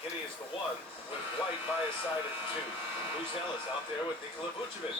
Kitty is the one, with White by his side at the two. Buzella's out there with Nikola Vucevic.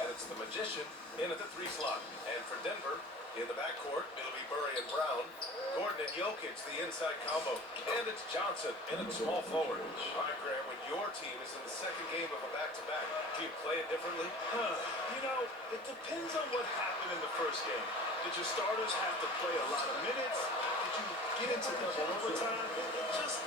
And it's the Magician in at the three slot. And for Denver, in the backcourt, it'll be Murray and Brown. Gordon and Jokic, the inside combo. And it's Johnson in at small forward. All right, Graham, when your team is in the second game of a back-to-back, do you play it differently? You know, it depends on what happened in the first game. Did your starters have to play a lot of minutes? Did you get into double overtime? It just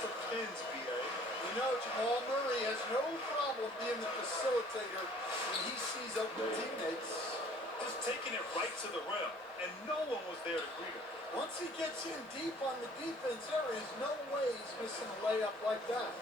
depends, B.A. You know, Jamal Murray has no problem being the facilitator when he sees open teammates. Just taking it right to the rim, and no one was there to greet him. Once he gets in deep on the defense, there is no way he's missing a layup like that.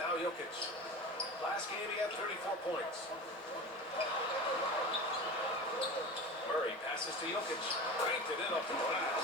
Now Jokic. Last game he had 34 points. Murray passes to Jokic. Ranked it in off the glass.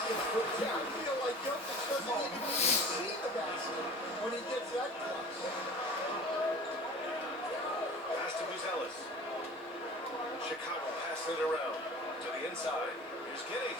Yeah, I feel like Jokic doesn't even see the basket when he gets that close. Pass to Buzella's. Chicago passing it around to the inside. Here's Kitty.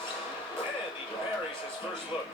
And he buries his first look.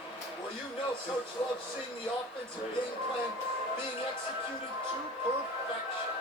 Well, you know Coach loves seeing the offensive game plan being executed to perfection.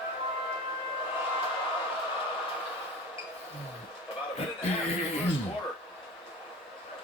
About a minute and a half in the first quarter.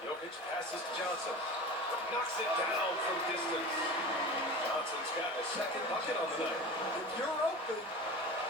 Jokic passes to Johnson. Knocks it down from distance. Johnson's got his second bucket on the night. If you're open,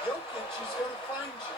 Jokic is going to find you.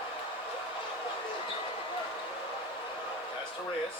Pass to Reyes.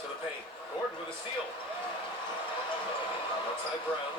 To the paint. Gordon with a steal. Outside Brown.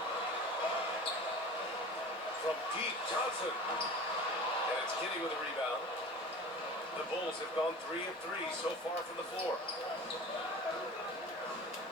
From deep, Johnson. And it's Kitty with a rebound. The Bulls have gone 3 of 3 so far from the floor.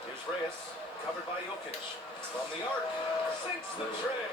Here's Reyes, covered by Jokic. From the arc, sinks the tray.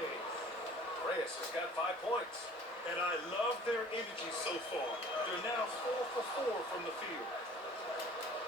Reyes has got 5 points. And I love their energy so far. They're now 4 for 4 from the field.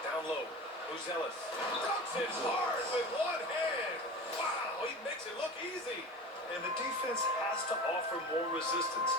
Down low, Buzella's dunks it hard with one hand. Wow, he makes it look easy. And the defense has to offer more resistance.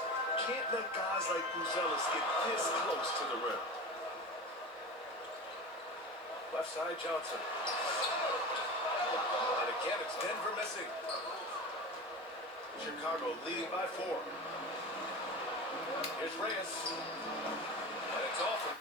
Can't let guys like Buzella's get this close to the rim. Left side, Johnson. And again, it's Denver missing. Chicago leading by 4. Here's Reyes. And it's off from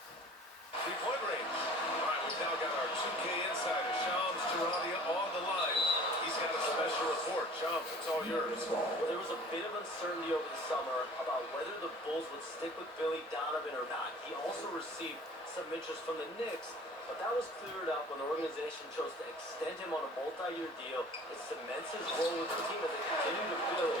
3-point range. All right, we've now got our 2K insider, Shams Charania, on the line. He's got a special report. Shams, it's all yours. Well, there was a bit of uncertainty over the summer about whether the Bulls would stick with Billy Donovan or not. He also received some interest from the Knicks, but that was cleared up when the organization chose to extend him on a multi-year deal. It cements his role with the team as they continue to build.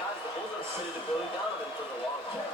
Guys, the Bulls are committed to Billy Donovan for the long haul.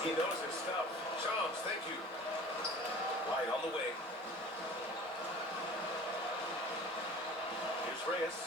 He knows his stuff. Shams, thank you. Right on the wing. Here's Reyes.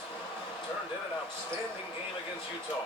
Turned in an outstanding game against Utah.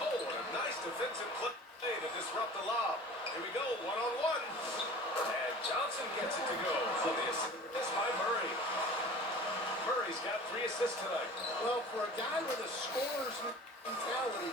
Oh, and a nice defensive play to disrupt the lob. Here we go, one-on-one. And Johnson gets it to go on the assist by Murray. Murray's got 3 assists tonight. Well, for a guy with a scorer's mentality,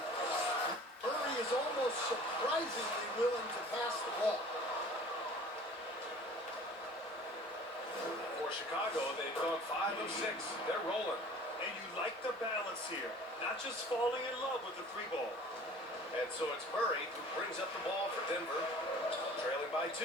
Murray is almost surprisingly willing to pass the ball. For Chicago, they've gone 5 of 6. They're rolling. And you like the balance here. Not just falling in love with the 3-ball. And so it's Murray who brings up the ball for Denver, trailing by 2.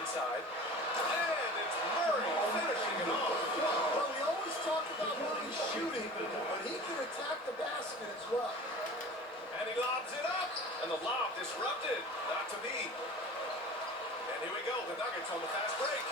Inside. And it's Murray finishing it off. Well, we always talk about Murray shooting, but he can attack the basket as well. And he lobs it up. And the lob disrupted. Not to be. And here we go. The Nuggets on the fast break.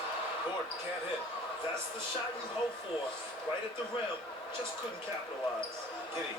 Gordon can't hit. That's the shot you hope for. Right at the rim. Just couldn't capitalize. Kitty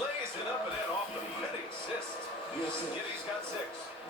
lays it up and then off the many assist. Giddy's got 6.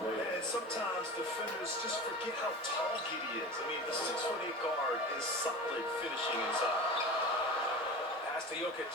And sometimes defenders just forget how tall Giddy is. I mean, the 6'8" guard is solid finishing inside. Pass to Jokic.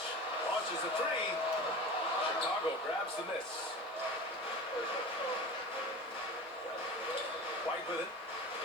Launches a 3. Chicago grabs the miss. White with it.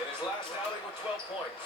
In his last outing with 12 points.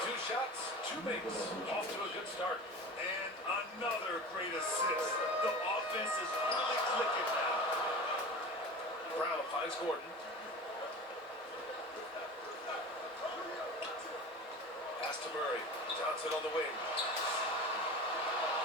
2 shots, 2 makes. Off to a good start. And another great assist. The offense is really clicking now. Brown finds Gordon. to Murray. Johnson on the wing.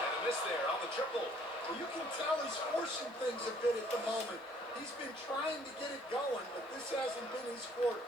And a miss there on the triple. Well, you can tell he's forcing things a bit at the moment. He's been trying to get it going, but this hasn't been his quarter.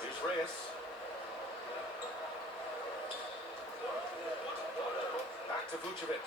Here's Reyes. Back to Vucevic.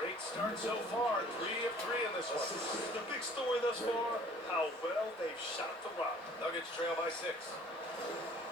Great start so far. 3 of 3 in this one. The big story thus far, how well they've shot the rock. Nuggets trail by 6.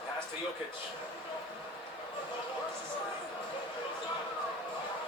Pass to Jokic.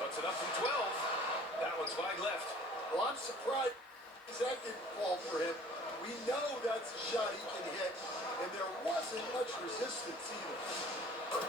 Puts it up from 12. That one's wide left. Well, I'm surprised that didn't fall for him. We know that's a shot he can hit, and there wasn't much resistance either.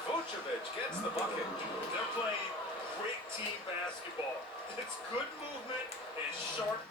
Vucevic gets the bucket. They're playing great team basketball. It's good movement and sharp,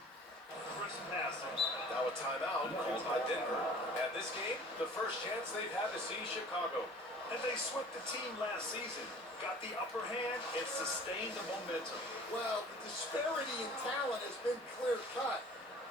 crisp passing. Now a timeout called by Denver. And this game, the first chance they've had to see Chicago. And they swept the team last season, got the upper hand, and sustained the momentum. Well, the disparity in talent has been clear-cut,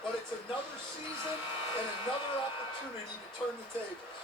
but it's another season and another opportunity to turn the tables.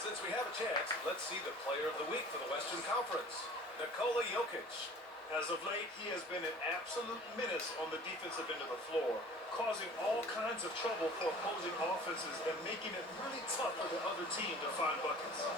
Since we have a chance, let's see the player of the week for the Western Conference. Nikola Jokic. As of late, he has been an absolute menace on the defensive end of the floor, causing all kinds of trouble for opposing offenses and making it really tough for the other team to find buckets.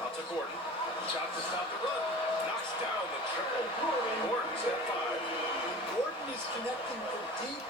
Out to Gordon. Shot to stop the run. Knocks down the triple. Gordon's at 5. When Gordon is connecting from deep,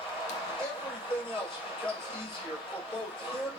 everything else becomes easier for both him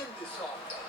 and this offense.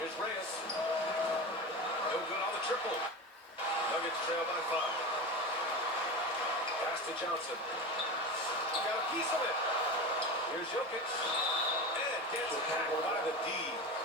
Here's Reyes. No good on the triple. Nuggets trail by 5. Pass to Johnson. Got a piece of it. Here's Jokic. And gets hacked by the D.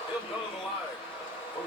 He'll go to the line. That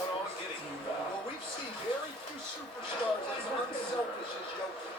one on Giddy. Well, we've seen very few superstars as unselfish as Jokic.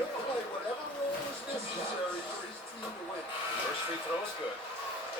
He'll play whatever role is necessary for his team to win. First free throw is good.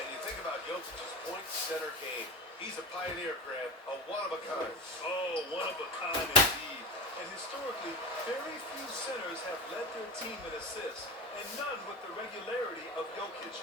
And you think about Jokic's point center game. He's a pioneer, Grant. A one-of-a-kind. Oh, one of a kind indeed. And historically, very few centers have led their team in assists, and none with the regularity of Jokic.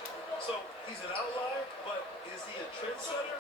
So he's an outlier, but is he a trendsetter?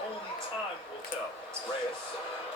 Only time will tell. Reyes.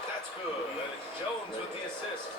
That's good. And Jones with the assist.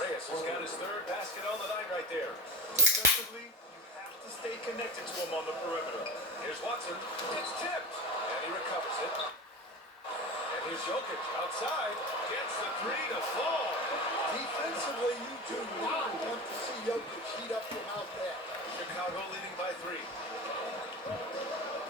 Reyes has got his third basket on the night right there. Defensively, you have to stay connected to him on the perimeter. Here's Watson. It's tipped. And he recovers it. And here's Jokic outside. Gets the 3 to fall. Defensively, you do not want to see Jokic heat up from out there. Chicago leading by 3.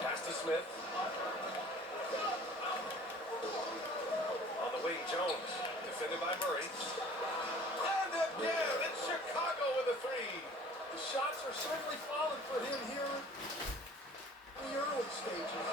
Pass to Smith. On the wing, Jones. Defended by Murray. And again, it's Chicago with a 3. The shots are certainly falling for him here in the early stages.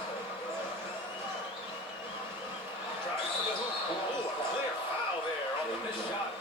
Drives to the hoop. Oh, a clear foul there on the missed shot.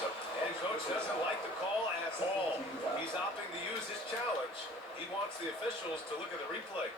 So, head coach doesn't like the call at all. He's opting to use his challenge. He wants the officials to look at the replay.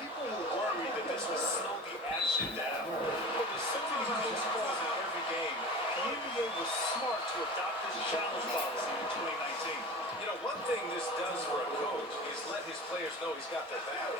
People were worried that this would slow the action down. But with so many close calls in every game, the NBA was smart to adopt this challenge policy in 2019. You know, one thing this does for a coach is let his players know he's got their back.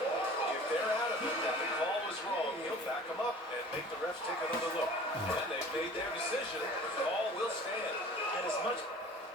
If they're adamant that the call was wrong, he'll back them up and make the refs take another look. And they've made their decision. The call will stand. And as much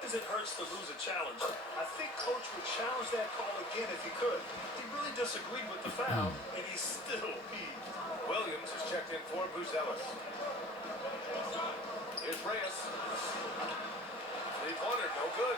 as it hurts to lose a challenge, I think Coach would challenge that call again if he could. He really disagreed with the foul, and he's still peeved. Williams is checked in for Bruce Ellis. Here's Reyes. Three-pointer, no good.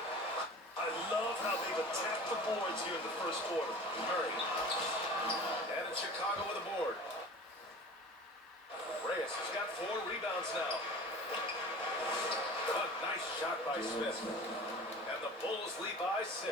I love how they've attacked the boards here in the first quarter. Murray. And it's Chicago with a board. Reyes has got 4 rebounds now. A nice shot by Smith. And the Bulls lead by 6.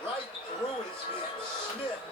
Right through his man. Smith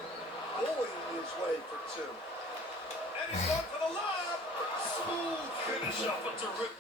bullying his way for 2. And he's going for the lob. Smooth finish off a terrific.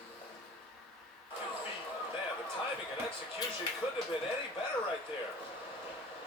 Man, the timing and execution couldn't have been any better right there.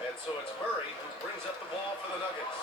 And so it's Murray who brings up the ball for the Nuggets.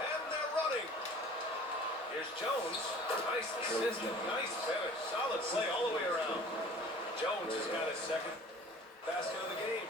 And they're running. Here's Jones. Nice assist and nice finish. Solid play all the way around. Jones has got his second basket of the game.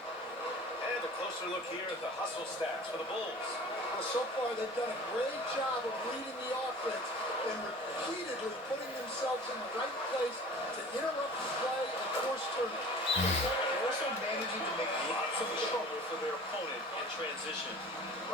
And a closer look here at the hustle stats for the Bulls. Well, so far they've done a great job of reading the offense and repeatedly putting themselves in the right place to interrupt the play and force turnovers. They're also managing to make lots of trouble for their opponent in transition.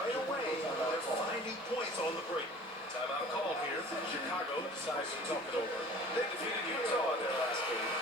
Right away, they're finding points on the break. Timeout call here. Chicago decides to talk it over. They defeated Utah in their last game.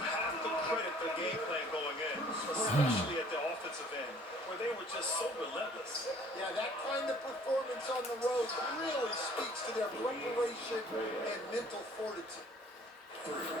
You have to credit their game plan going in, especially at the offensive end, where they were just so relentless. Yeah, that kind of performance on the road really speaks to their preparation and mental fortitude.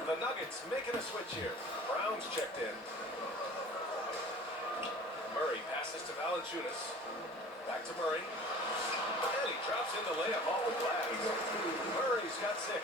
The Nuggets making a switch here. Brown's checked in. Murray passes to Valanciunas. Back to Murray. And he drops in the layup off the glass. Murray's got 6.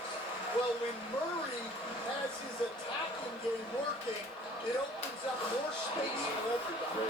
Well, when Murray has his attacking game working, it opens up more space for everybody.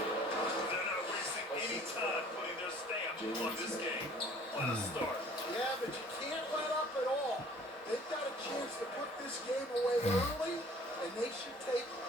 They're not wasting any time putting their stamp on this game. What a start. Yeah, but you can't let up at all. They've got a chance to put this game away early, and they should take it.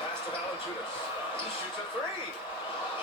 Pass to Valanciunas. He shoots a 3.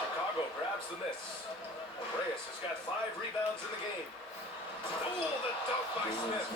Chicago grabs the miss. Reyes has got 5 rebounds in the game. Oh, the dunk by Smith.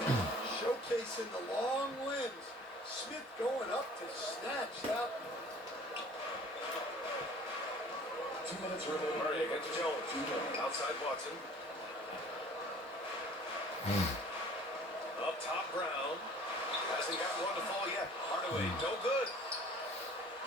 Showcasing the long limbs. Smith going up to snatch that one. 2 minutes remaining. Murray against Jones. Outside Watson. Up top Brown. Hasn't got one to fall yet. Hardaway, no good.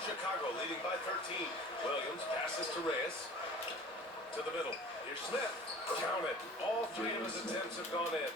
Chicago leading by 13. Williams passes to Reyes. To the middle. Here's Smith. Count it. All 3 of his attempts have gone in.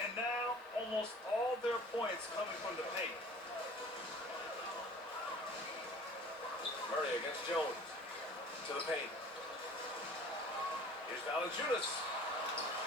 And now, almost all their points coming from the paint. Murray against Jones. To the paint. Here's Valanciunas.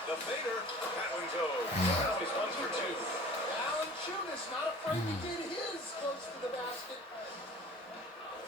The fader. That one goes. Now he's 1 for 2. Valanciunas not afraid to get his close to the basket.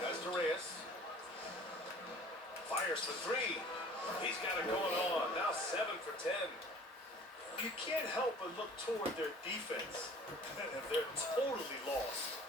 Pass to Reyes. Fires for 3. He's got it going on. Now 7 for 10. You can't help but look toward their defense. They're totally lost.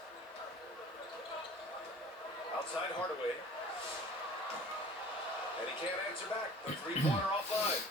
Outside Hardaway. And he can't answer back. The 3-pointer offline.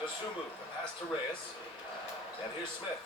Dosunmu, the pass to Reyes. And here's Smith.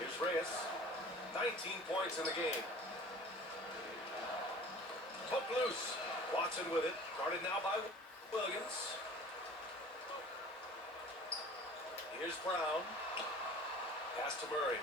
Here's Reyes. 19 points in the game. Hook loose. Watson with it. Guarded now by Williams. Here's Brown. Pass to Murray.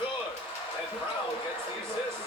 Good. And Brown gets the assist.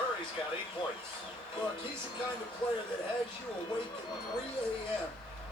Murray's got 8 points. Look, he's the kind of player that has you awake at 3 a.m.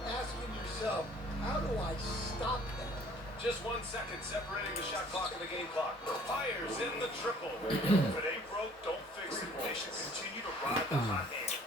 asking yourself, how do I stop that? Just 1 second separating the shot clock and the game clock. Fires in the triple. If it ain't broke, don't fix it. They should continue to ride the hot hand.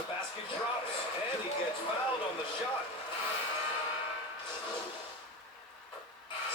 The basket drops, and he gets fouled on the shot.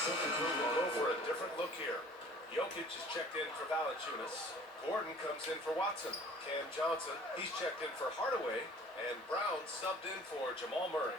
We'll go for a different look here. Jokic is checked in for Valanciunas. Gordon comes in for Watson. Cam Johnson, he's checked in for Hardaway. And Brown subbed in for Jamal Murray.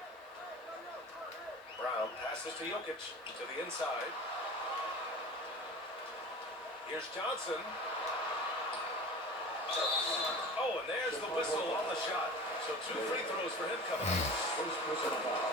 Brown passes to Jokic to the inside. Here's Johnson. Oh, and there's the whistle on the shot. So 2 free throws for him coming up.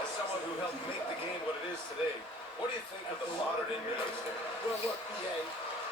As someone who helped make the game what it is today, what do you think of the modern NBA standard? Well, look, PA,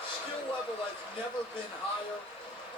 skill level has never been higher.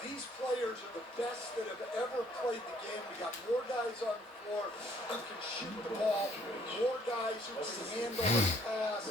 These players are the best that have ever played the game. We got more guys on the floor who can shoot the ball, more guys who can handle and pass.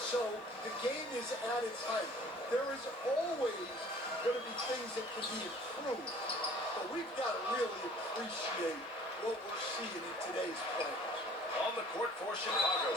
So the game is at its height. There is always going to be things that can be improved, but we've got to really appreciate what we're seeing in today's players. On the court for Chicago,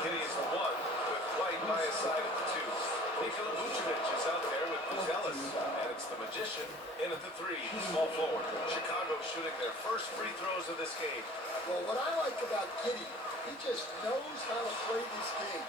Kenny is the 1 with White by his side at the 2. Nikola Vucevic is out there with Ellis, and it's the Magician in at the 3, small forward. Chicago shooting their first free throws of this game. Well, what I like about Giddy, he just knows how to play this game.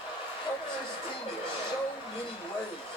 Helps his team in so many ways.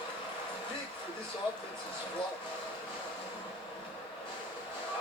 Big for this offense's flow.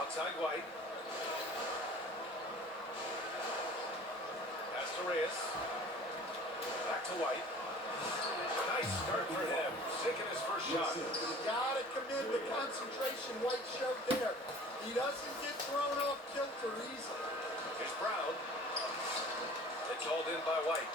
Outside White. Pass to Reyes. Back to White. Nice start for him. 6 shot. You gotta commend the concentration White showed there. He doesn't get thrown off kilter easily. Here's Brown. It's hauled in by White.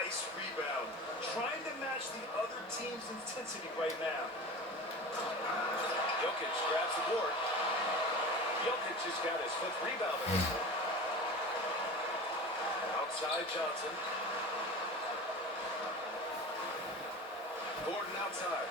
Nice rebound. Trying to match the other team's intensity right now. Jokic grabs the board. Jokic has got his 5th rebound in this one. Outside Johnson. Gordon outside.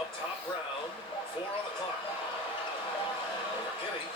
Up top Brown. 4 on the clock. Over Giddy.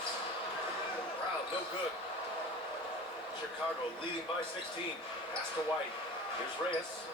Brown no good. Chicago leading by 16. Pass to White. Here's Reyes.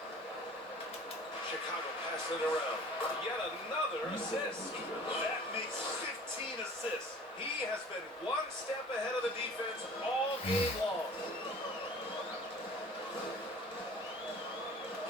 Chicago passing it around. Yet another assist. That makes 15 assists. He has been one step ahead of the defense all game long.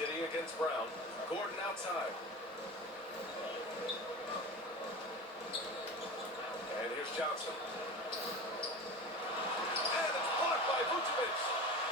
Giddy against Brown. Gordon outside. And here's Johnson. And it's blocked by Vucevic.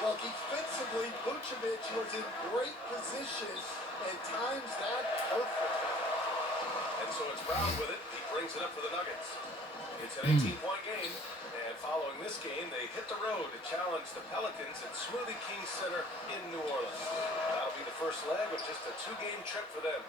Well, defensively, Vucevic was in great position and times that perfect. And so it's Brown with it. He brings it up for the Nuggets. It's an 18-point game. And following this game, they hit the road to challenge the Pelicans at Smoothie King Center in New Orleans. That'll be the first leg of just a 2-game trip for them.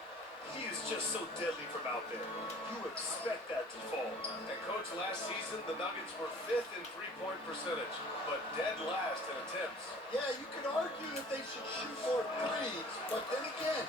He is just so deadly from out there. You expect that to fall. And coach, last season, the Nuggets were 5th in three-point percentage, but dead last in attempts. Yeah, you could argue that they should shoot more threes, but then again,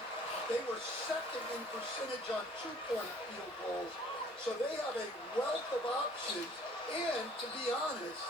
they were 2nd in percentage on 2-point field goals, so they have a wealth of options, and to be honest,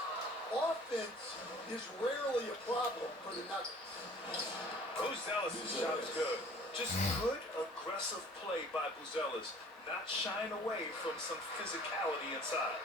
offense is rarely a problem for the Nuggets. Buzelis' shot is good. Just good, aggressive play by Buzelis, not shying away from some physicality inside.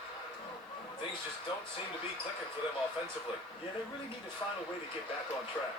Things just don't seem to be clicking for them offensively. Yeah, they really need to find a way to get back on track.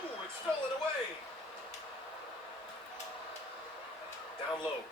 Ooh, it's stolen away. Down low.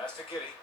Pass to Giddy.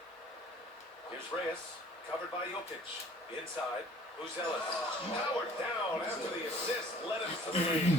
Here's Reyes, covered by Jokic. Inside, Buzelis. Howard down after the assist, led him to the lead.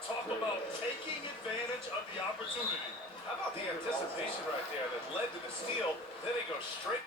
Talk about taking advantage of the opportunity. How about the anticipation right there that led to the steal? Then he goes straight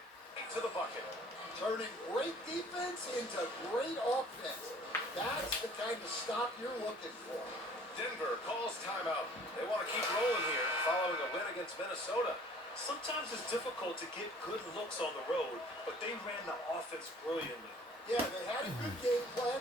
to the bucket. Turning great defense into great offense. That's the kind of stop you're looking for. Denver calls timeout. They want to keep rolling here following a win against Minnesota. Sometimes it's difficult to get good looks on the road, but they ran the offense brilliantly. Yeah, they had a good game plan,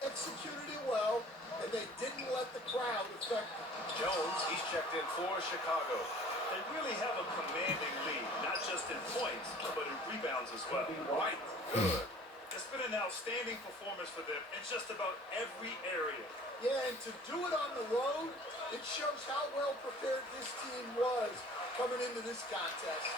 executed it well, and they didn't let the crowd affect them. Jones, he's checked in for Chicago. They really have a commanding lead, not just in points, but in rebounds as well. Right, good. It's been an outstanding performance for them in just about every area. Yeah, and to do it on the road, it shows how well prepared this team was coming into this contest.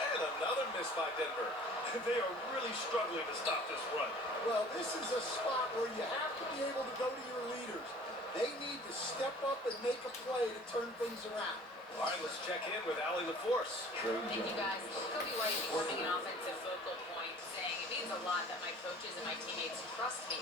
And another miss by Denver. They are really struggling to stop this run. Well, this is a spot where you have to be able to go to your leaders. They need to step up and make a play to turn things around. All right, let's check in with Allie LaForce. Thank you, guys. Kobe White becoming an offensive focal point, saying it means a lot that my coaches and my teammates trust me.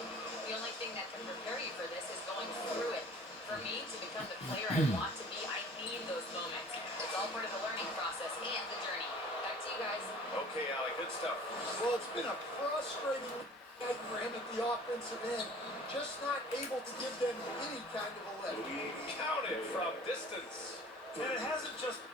The only thing that can prepare you for this is going through it. For me to become the player I want to be, I need those moments. It's all part of the learning process and the journey. Back to you guys. Okay, Allie, good stuff. Well, it's been a frustrating night for him at the offensive end, just not able to give them any kind of a lift. Counted from distance. And it hasn't just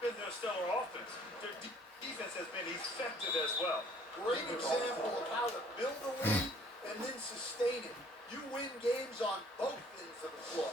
been their stellar offense. Their defense has been effective as well. Great example of how to build a lead and then sustain it. You win games on both ends of the floor.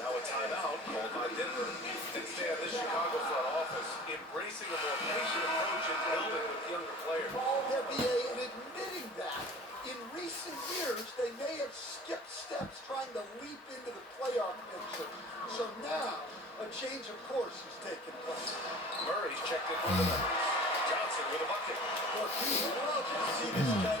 Now a timeout called by Denver. Instead, the Chicago front office embracing a more patient approach in building with younger players. Yeah, BA, and admitting that in recent years they may have skipped steps trying to leap into the playoff picture. So now a change of course is taking place. Murray's checked in for the Nuggets. Johnson with a bucket. Look, we love to see this kind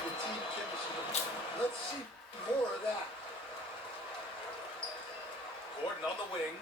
of team chemistry. Let's see more of that. Gordon on the wing.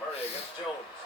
Murray against Jones.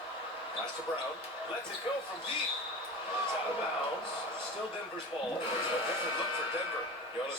Pass to Brown. Lets it go from deep. It's out of bounds. Still Denver's ball. It's a different look for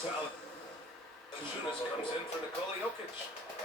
Valanciunas comes in for Nikola Jokic.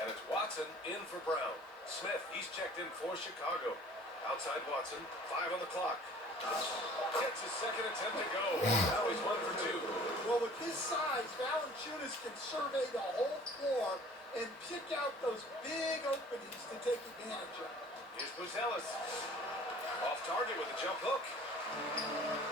And it's Watson in for Brown. Smith, he's checked in for Chicago. Outside Watson, 5 on the clock. Gets his second attempt to go. Now he's 1 for 2. Well, with his size, Valanciunas can survey the whole floor and pick out those big openings to take advantage of. Here's Buzelis. Off target with a jump hook.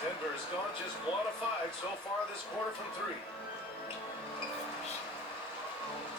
Denver's gone just 1 of 5 so far this quarter from 3.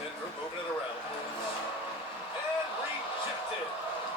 Denver moving it around. And rejected.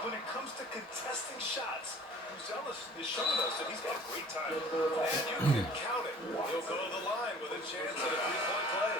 When it comes to contesting shots, Buzelis is showing us that he's got a great time. And you can count it. He'll go to the line with a chance at a 3-point play.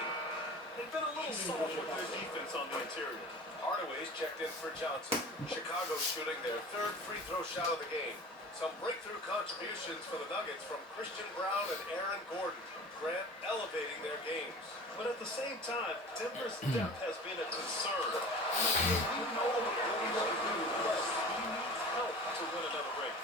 They've been a little soft with their defense on the interior. Hardaway's checked in for Johnson. Chicago shooting their 3rd free throw shot of the game. Some breakthrough contributions for the Nuggets from Christian Brown and Aaron Gordon. Grant elevating their games. But at the same time, Denver's depth has been a concern. We know what he wants to do, but he needs help to win another ring.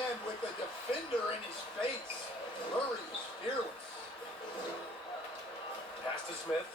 And with the defender in his face, Murray is fearless. Pass to Smith.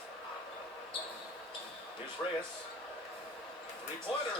Here's Reyes. 3-pointer.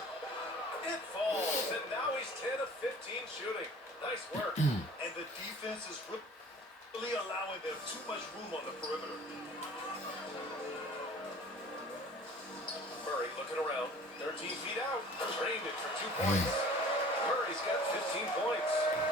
It falls, and now he's 10 of 15 shooting. Nice work. And the defense is really allowing them too much room on the perimeter. Murray looking around. 13 feet out. Drained it for 2 points. Murray's got 15 points.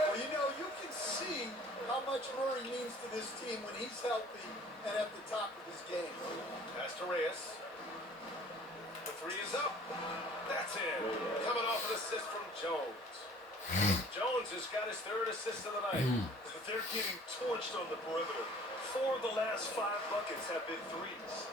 Well, you know, you can see how much Murray means to this team when he's healthy and at the top of his game. Pass to Reyes. The 3 is up. That's in. Coming off an assist from Jones. Jones has got his 3rd assist of the night. They're getting torched on the perimeter. 4 of the last 5 buckets have been threes.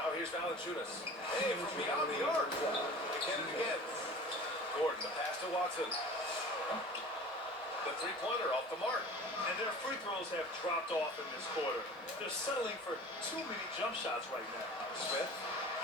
Now here's Valanciunas. Hey, from beyond the arc. Again. Gordon, the pass to Watson. The 3-pointer off the mark. And their free throws have dropped off in this quarter. They're settling for too many jump shots right now. Smith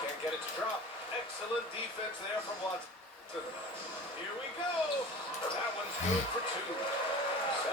can't get it to drop. Excellent defense there from Watson. Here we go. That one's good for 2.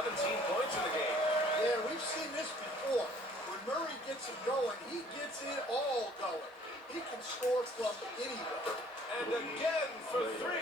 17 points in the game. Yeah, we've seen this before. When Murray gets it going, he gets it all going. He can score from anywhere. And again for 3.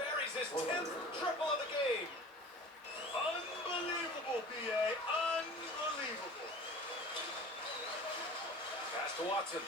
Buries his 10th triple of the game. Unbelievable, B.A. Unbelievable. Pass to Watson.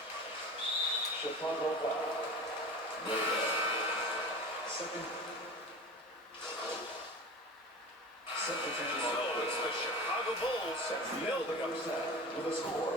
Chicago foul. Second. So it's the Chicago Bulls building up. With a score.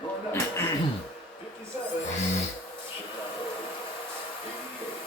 Your number 57. Chicago 88.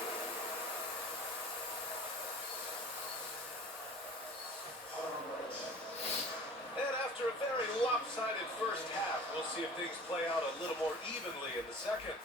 And after a very lopsided first half, we'll see if things play out a little more evenly in the second.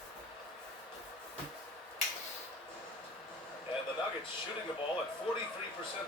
And the Nuggets shooting the ball at 43%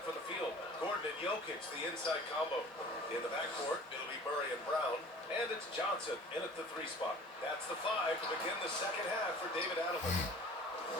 from the field. Gordon and Jokic, the inside combo. In the backcourt, it'll be Murray and Brown. And it's Johnson in at the 3 spot. That's the 5 to begin the second half for David Adelman.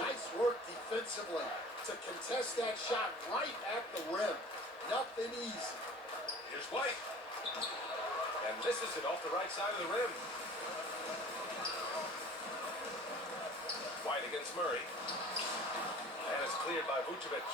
Nice work defensively to contest that shot right at the rim. Nothing easy. Here's White. And misses it off the right side of the rim. White against Murray. And it's cleared by Vucevic.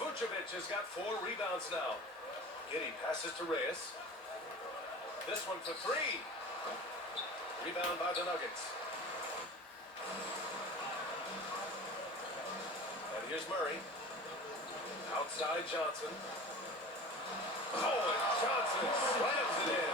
Vucevic has got 4 rebounds now. Giddey passes to Reyes. This one for 3. Rebound by the Nuggets. And here's Murray. Outside Johnson. Oh, and Johnson slams it in.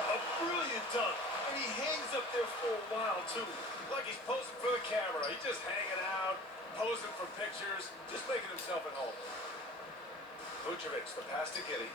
A brilliant dunk. And he hangs up there for a while, too. Like he's posing for the camera. He's just hanging out, posing for pictures, just making himself at home. Vucevic, the pass to Giddey.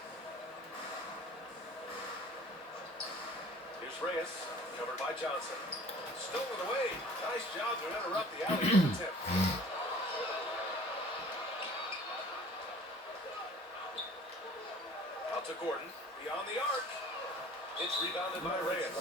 Here's Reyes, covered by Johnson. Stolen away. Nice job to interrupt the alley-oop attempt. Out to Gordon, beyond the arc. It's rebounded by Reyes.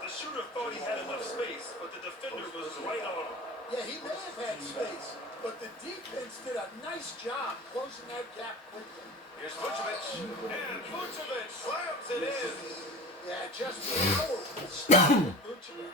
The shooter thought he had enough space, but the defender was right on him. Yeah, he may have had space, but the defense did a nice job closing that gap quickly. Here's Vucevic, and Vucevic slams it in. just powerful stuff from Vucevic.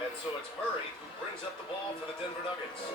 And so it's Murray who brings up the ball for the Denver Nuggets.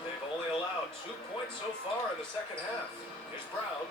They've only allowed 2 points so far in the second half. Here's Brown.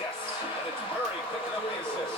Yes, and it's Murray picking up the assist.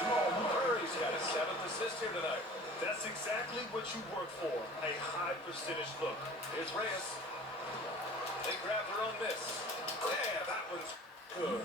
Murray's got his 7th assist here tonight. That's exactly what you work for, a high percentage look. Here's Reyes. They grab their own miss. Yeah, that one's good.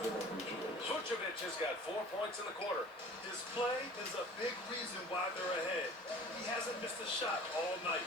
Vucevic has got 4 points in the quarter. His play is a big reason why they're ahead. He hasn't missed a shot all night.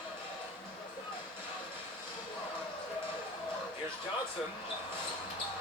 Here's Johnson.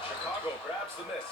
Chicago grabs the miss.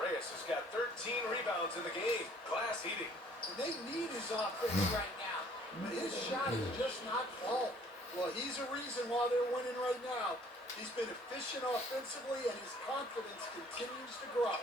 Reyes has got 13 rebounds in the game. Glass heating. They need his offense right now, but his shot is just not falling. Well, he's a reason why they're winning right now. He's been efficient offensively, and his confidence continues to grow.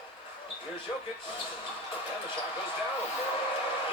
Here's Jokic. And the shot goes down.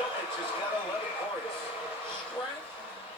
Jokic has got 11 points. Strength,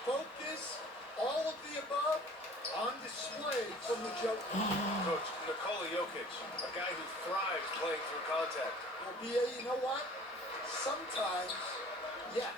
focus, all of the above on display from the Joker. Coach Nikola Jokic, a guy who thrives playing through contact. Well, BA, you know what? Sometimes, yes,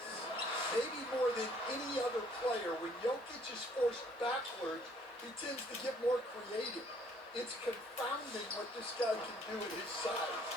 maybe more than any other player, when Jokic is forced backwards, he tends to get more creative. It's confounding what this guy can do at his size.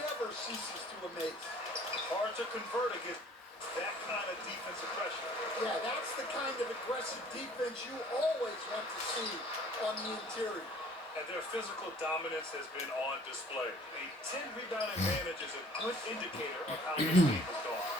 Never ceases to amaze. Hard to convert against that kind of defensive pressure. Yeah, that's the kind of aggressive defense you always want to see on the interior. And their physical dominance has been on display. A 10 rebound advantage is a good indicator of how this game has gone.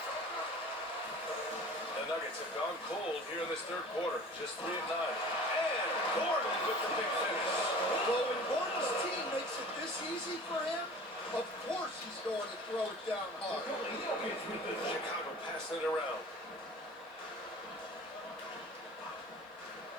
The Nuggets have gone cold here in this third quarter. Just 3 of 9. And Gordon with the big finish. Well, when Gordon's team makes it this easy for him, of course he's going to throw it down hard. Chicago passing it around.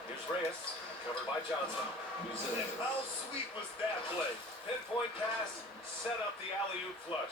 Here's Reyes, covered by Johnson. And how sweet was that play? Pinpoint pass, set up the alley-oop flush.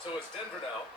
So it's Denver now.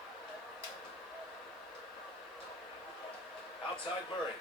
Outside Murray.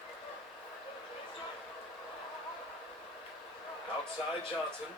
Outside Johnson.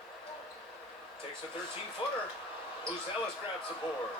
Takes a 13-footer. Ellis grabs the board.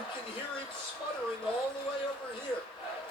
You can hear him sputtering all the way over here.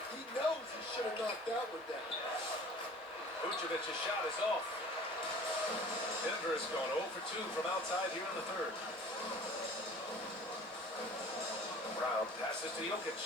He knows he should have knocked that one down. Vucevic's shot is off. Denver has gone 0 for 2 from outside here in the third. Brown passes to Jokic.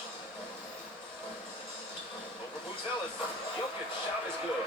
Over Ellis. Jokic's shot is good.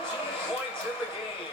13 points in the game.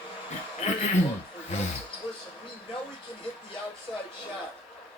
Great work for Jokic. Listen, we know he can hit the outside shot,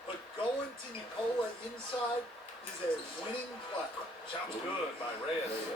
but going to Nikola inside is a winning play. Shot's good by Reyes.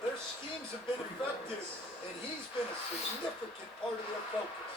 Their schemes have been effective, and he's been a significant part of their focus.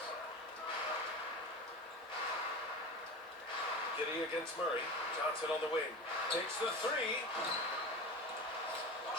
Giddy against Murray. Johnson on the wing. Takes the 3.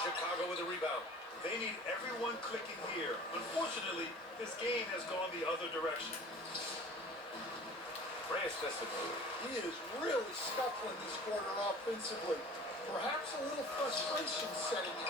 Chicago with a rebound. They need everyone clicking here. Unfortunately, this game has gone the other direction. Reyes missed it. He is really scuffling this quarter offensively. Perhaps a little frustration setting in.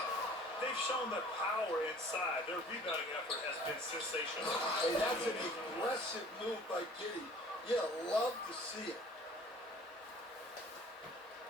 They've shown that power inside. Their rebounding effort has been sensational. Hey, that's an aggressive move by Giddy. You love to see it.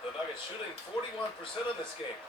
The Nuggets shooting 41% in this game.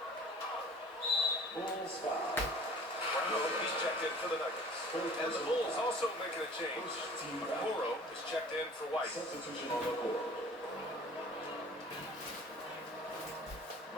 Bulls foul. Brown, he's checked in for the Nuggets. And the Bulls also making a change. Okoro is checked in for White. Substitution on the court.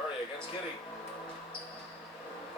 Murray against Giddy.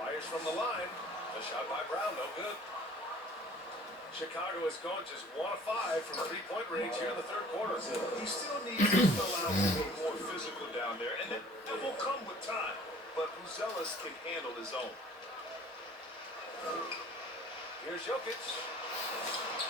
Fires from the line. The shot by Brown, no good. Chicago has gone just 1 of 5 from 3-point range here in the third quarter. He still needs to fill out a little more physical down there, and that will come with time. But Ellis can handle his own. Here's Jokic.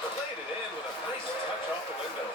Laid it in with a nice touch off the window.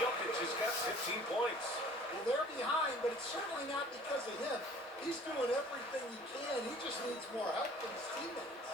Jokic has got 15 points. Well, they're behind, but it's certainly not because of him. He's doing everything he can. He just needs more help from his teammates.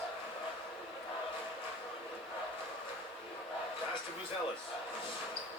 Pass to Ellis.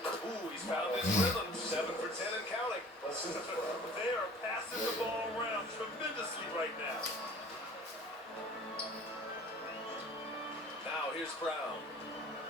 Ooh, he's found his rhythm. 7 for 10 and counting. They are passing the ball around tremendously right now. Now here's Brown.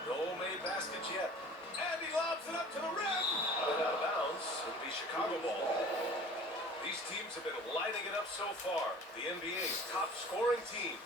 No made baskets yet. And he lobs it up to the rim. But out of bounds. It'll be Chicago. teams have been lighting it up so far. The NBA's top scoring teams.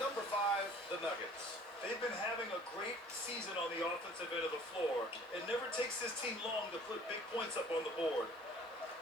Number 5, the Nuggets. They've been having a great season on the offensive end of the floor. It never takes this team long to put big points up on the board.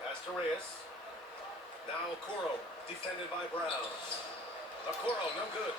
Pass to Reyes. Now Okoro, defended by Brown. Okoro, no good.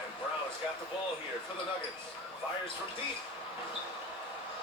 And Brown has got the ball here for the Nuggets. Fires from deep.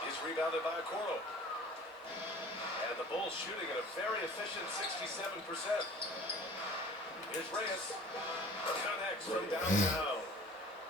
Is rebounded by Okoro. And the Bulls shooting at a very efficient 67%. Here's Reyes. Connects from downtown.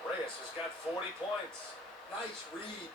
Reyes has got 40 points. Nice read.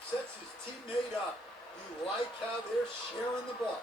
Sets his teammate up. You like how they're sharing the ball.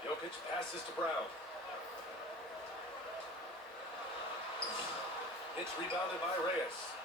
Jokic passes to Brown. It's rebounded by Reyes.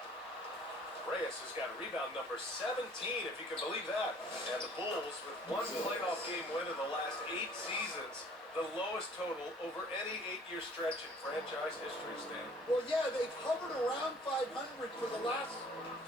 Reyes has got rebound number 17, if you can believe that. And the Bulls, with one playoff game win in the last 8 seasons, the lowest total over any 8-year stretch in franchise history, Stan. Well, yeah, they've hovered around 500 for the last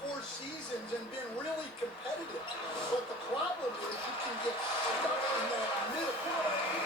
4 seasons and been really competitive. But the problem is you can get stuck in that middle.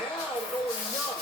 Now, going young,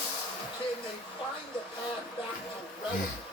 can they find the path back to relevance?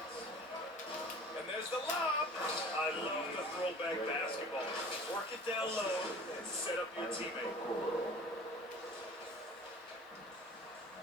And there's the lob. I love the throwback basketball. Work it down low and set up your teammate.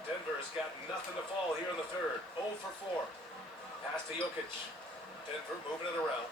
Denver has got nothing to fall here in the third. 0 for 4. Pass to Jokic. Denver moving it around.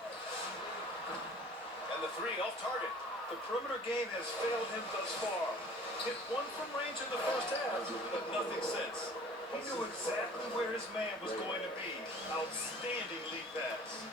And the 3 off target. The perimeter game has failed him thus far. Hit one from range in the first half, but nothing since. He knew exactly where his man was going to be. Outstanding lead pass.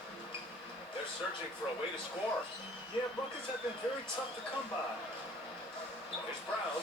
They're searching for a way to score. Yeah, buckets have been very tough to come by. Here's Brown.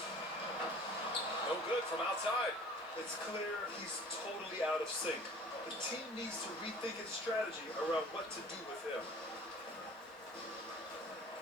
No good from outside. It's clear he's totally out of sync. The team needs to rethink its strategy around what to do with him.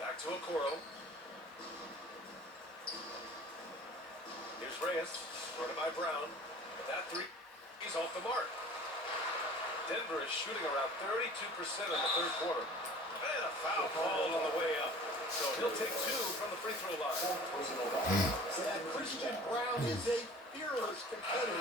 Back to Okoro. Here's Reyes. Running by Brown. That 3 is off the mark. Denver is shooting around 32% in the third quarter. And a foul call on the way up. So he'll take 2 from the free throw line. Yeah, Christian Brown is a fearless competitor.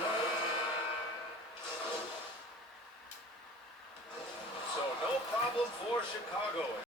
So no problem for Chicago.